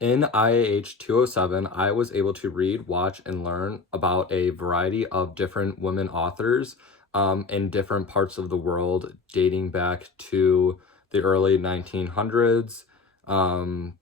In IAH 207, I was able to read, watch, and learn about a variety of different women authors in different parts of the world, dating back to the early 1900s, um,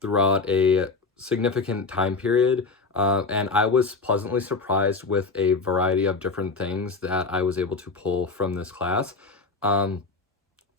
throughout a significant time period. And I was pleasantly surprised with a variety of different things that I was able to pull from this class. Um,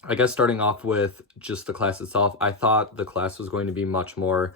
I guess starting off with just the class itself, I thought the class was going to be much more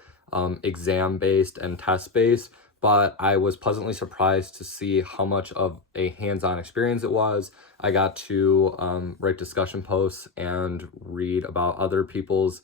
exam based and test based, but I was pleasantly surprised to see how much of a hands on experience it was. I got to write discussion posts and read about other people's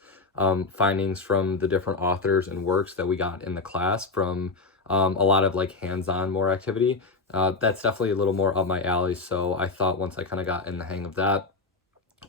findings from the different authors and works that we got in the class from a lot of like hands on more activity. That's definitely a little more up my alley. So I thought once I kind of got in the hang of that,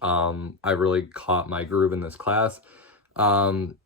I really caught my groove in this class. Um,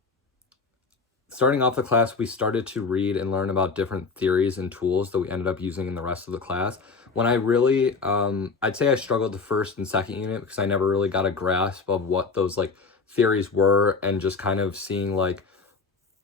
Starting off the class, we started to read and learn about different theories and tools that we ended up using in the rest of the class. When I really, I'd say I struggled the first and second unit because I never really got a grasp of what those like theories were and just kind of seeing like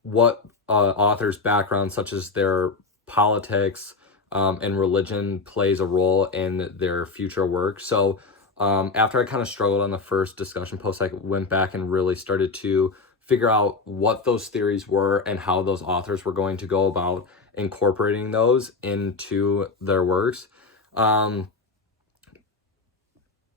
what authors' background, such as their politics and religion, plays a role in their future work. So after I kind of struggled on the first discussion post, I went back and really started to figure out what those theories were and how those authors were going to go about incorporating those into their works. Um,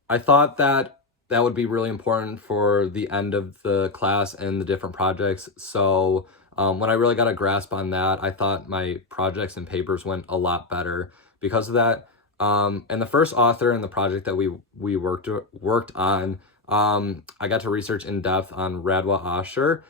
I thought that that would be really important for the end of the class and the different projects. So when I really got a grasp on that, I thought my projects and papers went a lot better because of that. And the first author in the project that we worked on, I got to research in depth on Radwa Asher.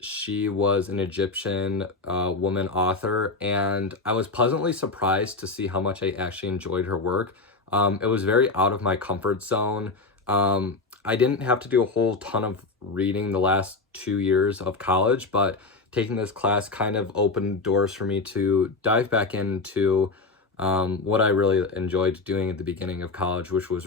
She was an Egyptian woman author, and I was pleasantly surprised to see how much I actually enjoyed her work. It was very out of my comfort zone. I didn't have to do a whole ton of reading the last 2 years of college, but taking this class kind of opened doors for me to dive back into what I really enjoyed doing at the beginning of college, which was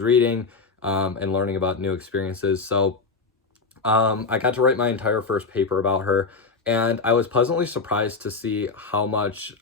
reading and learning about new experiences. So I got to write my entire first paper about her, and I was pleasantly surprised to see how much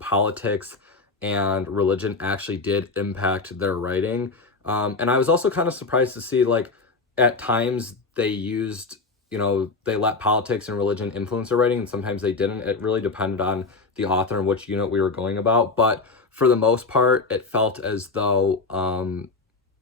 politics and religion actually did impact their writing. And I was also kind of surprised to see, like, at times they used, they let politics and religion influence their writing, and sometimes they didn't. It really depended on the author and which unit we were going about. But for the most part, it felt as though,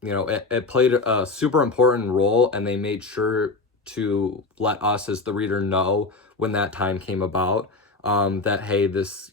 it played a super important role, and they made sure to let us as the reader know when that time came about, that hey, this,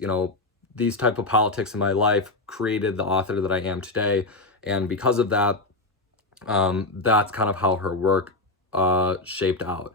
these type of politics in my life created the author that I am today, and because of that, that's kind of how her work shaped out.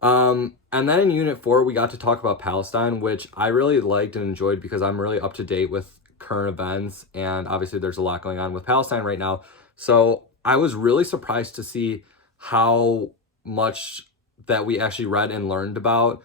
And then in unit 4 we got to talk about Palestine, which I really liked and enjoyed because I'm really up to date with current events, and obviously there's a lot going on with Palestine right now. So I was really surprised to see how much that we actually read and learned about,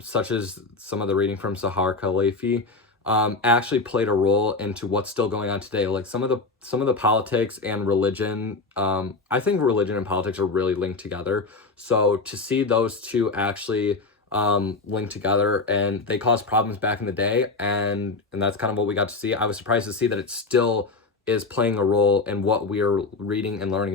such as some of the reading from Sahar Khalifi, actually played a role into what's still going on today. Like some of the politics and religion. I think religion and politics are really linked together. So to see those two actually linked together, and they caused problems back in the day, and that's kind of what we got to see. I was surprised to see that it still is playing a role in what we're reading and learning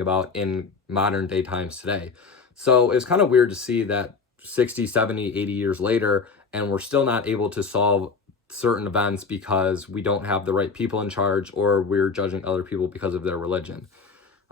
about in modern day times today. So it's kind of weird to see that 60, 70, 80 years later, and we're still not able to solve certain events because we don't have the right people in charge, or we're judging other people because of their religion.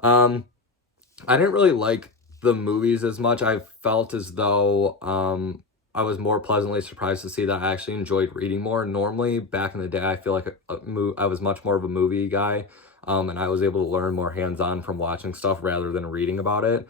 Um, I didn't really like the movies as much. I felt as though I was more pleasantly surprised to see that I actually enjoyed reading more. Normally, back in the day, I feel like I was much more of a movie guy, and I was able to learn more hands-on from watching stuff rather than reading about it.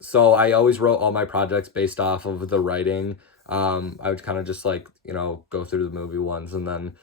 So I always wrote all my projects based off of the writing. I would kind of just like, go through the movie ones and then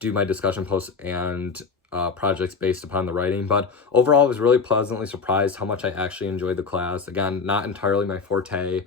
do my discussion posts and projects based upon the writing. But overall, I was really pleasantly surprised how much I actually enjoyed the class. Again, not entirely my forte.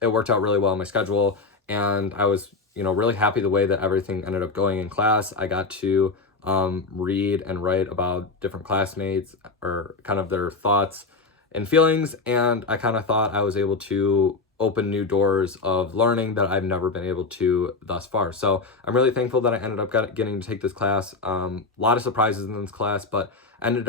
It worked out really well in my schedule, and I was, really happy the way that everything ended up going in class. I got to read and write about different classmates or kind of their thoughts and feelings, and I kind of thought I was able to open new doors of learning that I've never been able to thus far. So I'm really thankful that I ended up getting to take this class. A lot of surprises in this class, but ended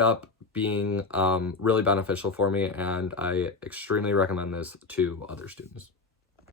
up being really beneficial for me, and I extremely recommend this to other students.